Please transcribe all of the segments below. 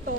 Ito,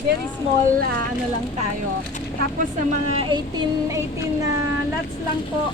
very small ano lang tayo. Tapos sa mga 18 na lots lang po.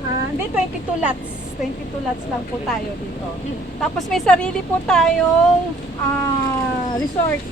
Hindi, 22 lots. 22 lots lang po tayo dito. Tapos may sarili po tayong resort.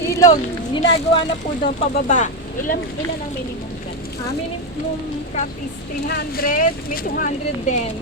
Ilog. Ginagawa na po doon pababa. Ilan ang minimum cut? Minimum cut is 300. May 200 din.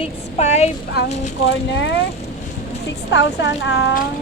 6,500 ang corner. 6,000 ang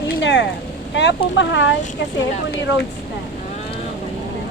inner. Kaya po mahal kasi fully roads na.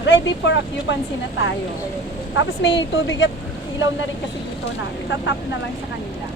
Ready for occupancy na tayo. Tapos may tubig at ilaw na rin kasi dito na. Tatap na lang sa kanila.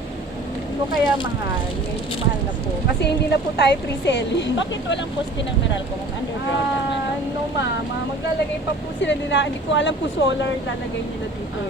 So kaya mahal. Medyo mahal na po. Kasi hindi na po tayo pre-selling. Bakit walang poste ng Meralco kung underground? No mama, maglalagay pa po sila nila. Hindi ko alam po solar lalagay nila dito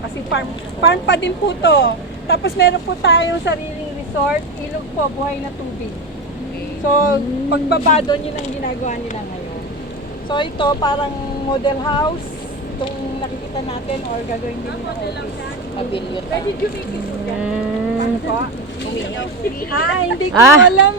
kasi farm pa din po to. Tapos meron po tayong sariling resort, ilog po, buhay na tubig. So pagbaba doon yun ang ginagawa nila ngayon. So ito parang model house, itong nakikita natin or gagawin din ng office. Pavilion. Pwede dumikit po dyan. Ano po? Hindi ko alam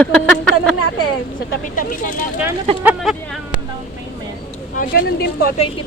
kung tanong natin. Sa tabi-tabi na lang. Gano'n po naman ang down payment? Ganun din po, 20%. 10,000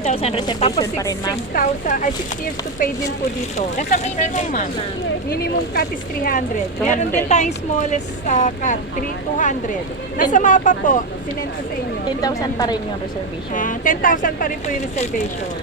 Tapos reservation pa rin, ma'am. 6 years to pay din po dito. Nasa minimum, ma'am. Minimum cut is 300. Meron din tayong smallest cut, 200. Nasa mapa po, sinend ko sa inyo. 10,000 pa rin yung reservation. 10,000 pa rin po yung reservation.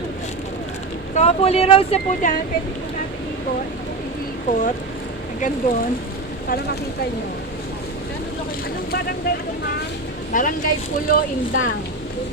So, fully roads na po dyan. Pwede po natin ikot hanggang doon para makita nyo. Anong barangay po, ma'am? Barangay Pulo, Indang.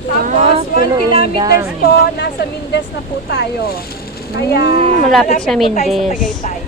Tapos, 1 kilometers po, nasa Mindes na po tayo. Kaya, malapit sa po tayo Mindes. sa Tagaytay.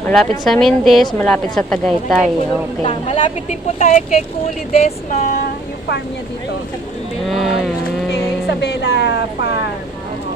Malapit sa Mindes, malapit sa Tagaytay. Barangay Pulo, Okay. Indang. Malapit din po tayo kay Culi Desma, yung farm niya dito. Kay Isabela Farm.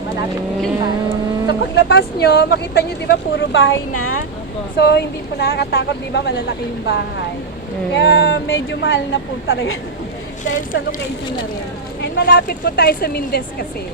Malapit din tayo. So paglabas nyo, makita nyo di ba puro bahay na. So hindi po nakakatakot di ba malalaki yung bahay. Kaya medyo mahal na po talaga dahil sa location na rin. And malapit po tayo sa Mindes kasi.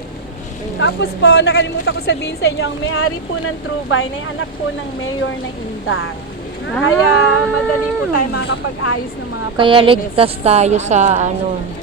Tapos po, nakalimutan ko sabihin sa inyo, ang may-ari po ng True Vine ay anak po ng mayor ng Indang. Kaya madali po tayo makakapag-ayos ng mga Kaya papeles. ligtas tayo sa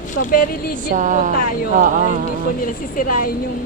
So very legit po tayo. Oo. Hindi po nila sisirain yung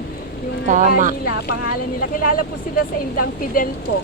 Tama. lupa nila, pangalan nila. Kilala po sila sa Indang, Fidel po.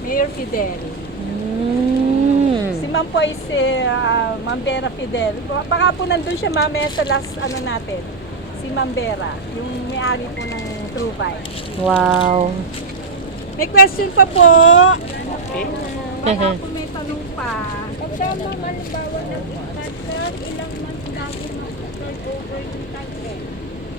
Mayor Fidel. Si Ma'am po ay si Ma'am Vera Fidel. Baka po nandun siya mamaya sa last natin. Si Ma'am Vera, yung may-ari po ng True Vine. Wow. May question pa po. Okay. Baka po may tanong pa. Kasama halimbawa ng partner, ilang months bago mag-turn over yung target?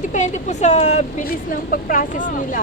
Depende po sa bilis ng pag-process nila.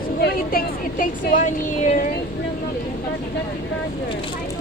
Siguro it takes 1 year. Na mag-start ka si brother.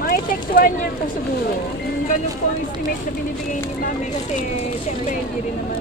It takes 1 year po siguro. Yung ganun po yung estimate na binibigay ni Mami kasi siyempre hindi rin naman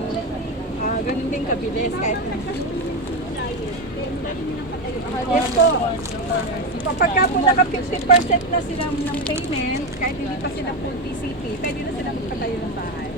ganun din kabilis kahit yes po. Pagka po naka 50% na sila ng payment, kahit hindi pa sila full PCP, pwede na sila magpatayo ng bahay.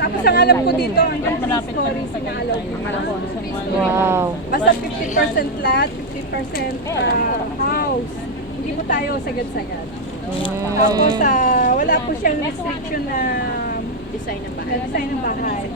Tapos ang alam ko dito, hanggang 3 stories na allow nila. Wow. Basta 50% lot, 50% house. Hindi po tayo sagad-sagad. Tapos wala po siyang restriction na Design ng bahay. design ng bahay.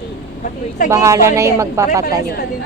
Sa Bahala gate na yung din, magpapatayo. pare-parehas pa din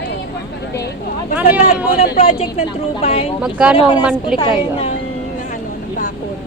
po. Basta lahat po ng project ng True Vine, Magkano ang pare-parehas monthly po tayo kayo? ng bakod.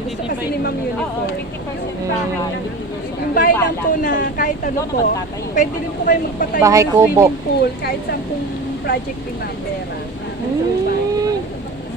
Gusto kasi ni Ma'am uniform. Yung bahay lang po na kahit ano po, pwede din po kayo magpatayo Bahay ng kubo. swimming pool kahit saan pong project ni Ma'am Vera.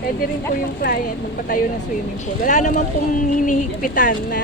Pwede rin po yung client magpatayo ng swimming pool. Wala naman pong hinihigpitan na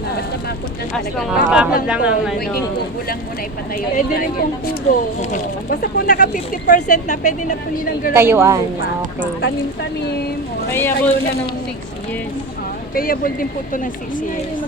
Basta bakod lang talaga. bakod lang ang pwedeng kubo lang muna ipatayo. pwede rin pong tubo. Basta po naka 50% na, pwede na po nilang gawin Tayuan. yung lupa. Okay. Tanim-tanim. Payable na ng 6 years. Payable din po ito ng 6 years.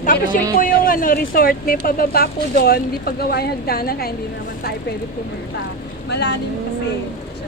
Tapos yung po yung resort, may pababa po doon, hindi pagawa yung hagdanan, kaya hindi naman tayo pwede pumunta. Malalim kasi.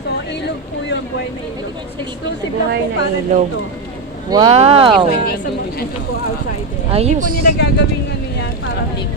So ilog po yung buhay na ilog. Exclusive lang Buhay po na para ilog. dito. Wow. Sa dito po outside. Hindi Ayos. po nila gagawin yan para public.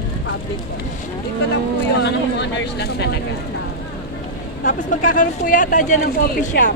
Dito lang po yun. Mga homeowners lang talaga. Tapos magkakaroon po yata dyan ng coffee shop.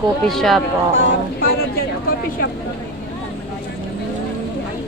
Coffee shop, oo. Para dyan, coffee shop.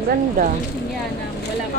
Ganda.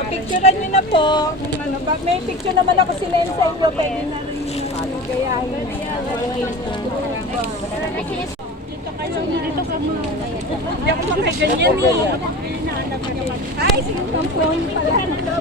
Picturean nyo na po. Kung ano, may picture naman ako sinend sa inyo. Pwede na rin gayahin. Dito ka mo. Hindi ako makaganyan eh. Ay, sige po pala.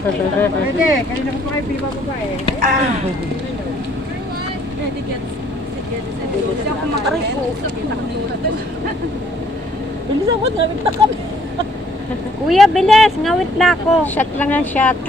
Pwede, kanina ko pa kayo pipa ko ba eh. Hindi ako makaray po. Bilis ako, ngawit na kami. Kuya, bilis! Ngawit na ako. Shot lang ang shot.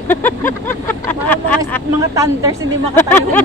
Mga thunders hindi makatayo.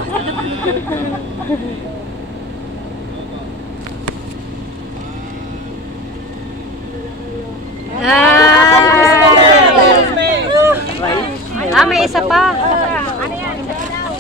May isa pa.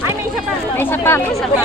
Ay, may isa pa. May isa pa. May isa pa.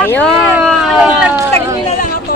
Ayun! Tag nila lang ako.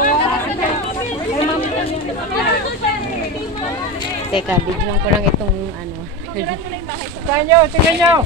Teka, bigyan ko lang itong ano. Tignan nyo, tignan nyo.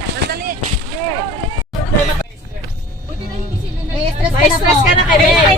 May stress ka na kay Mel.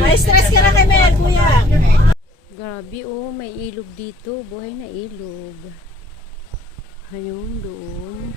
May stress ka na kay Mel, kuya. Grabe oh, may ilog dito. Buhay na ilog. Ayun, doon.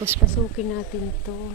Tapos pasukin natin to.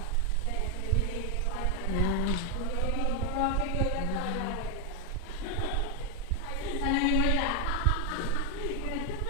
Ayan.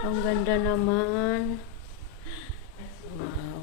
Ang ganda naman. Wow.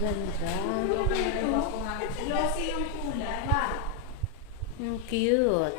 Ganda. Ang cute.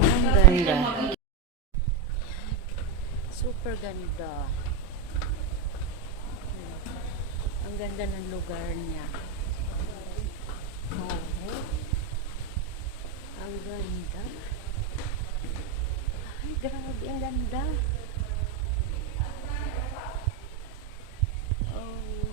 Ang ganda. Super ganda. Ang ganda ng lugar niya. Oh. Ang ganda. Ay, grabe. Ang ganda. Oh.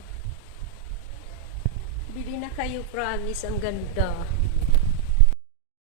Bili na kayo, promise. Ang ganda.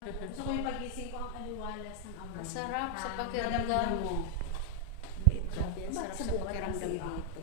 Gusto ko yung pagising ko ang aliwalas ng amon. Masarap sa pakiramdam mo. Grabe, ang sarap sa pakiramdam dito.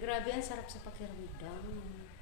Grabe, ang sarap sa pakiramdam.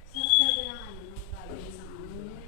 Sarap talaga ng ano, ng province ng amon.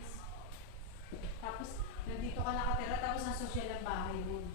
Tapos, nandito ka nakatira, tapos ang social ang bahay mo.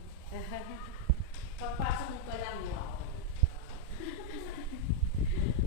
Pagpasok mo pa lang, wow.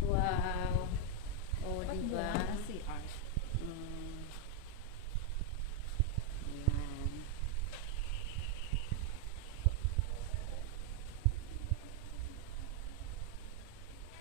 Wow. Oh, diba? Yan.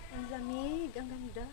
Ang lamig, ang ganda.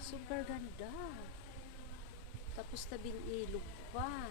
Super ganda. Tapos tabing ilog pa.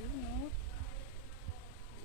Yun, oh.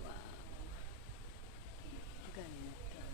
Wow. Ganda.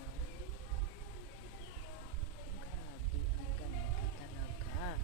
Grabe, ang ganda talaga.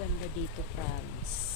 Ganda dito, promise.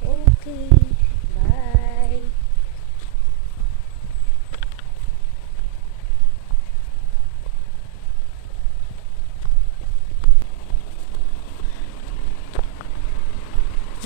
Okay, bye.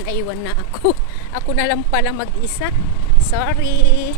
Naiwan na ako. Ako na lang pala mag-isa. Sorry.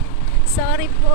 Sorry po.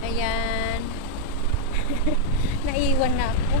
Ayan. Naiwan na ako.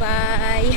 Bye.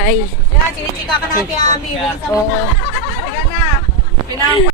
Ay. Kaya, chinichika ka na kay Ami. Oo. Teka na.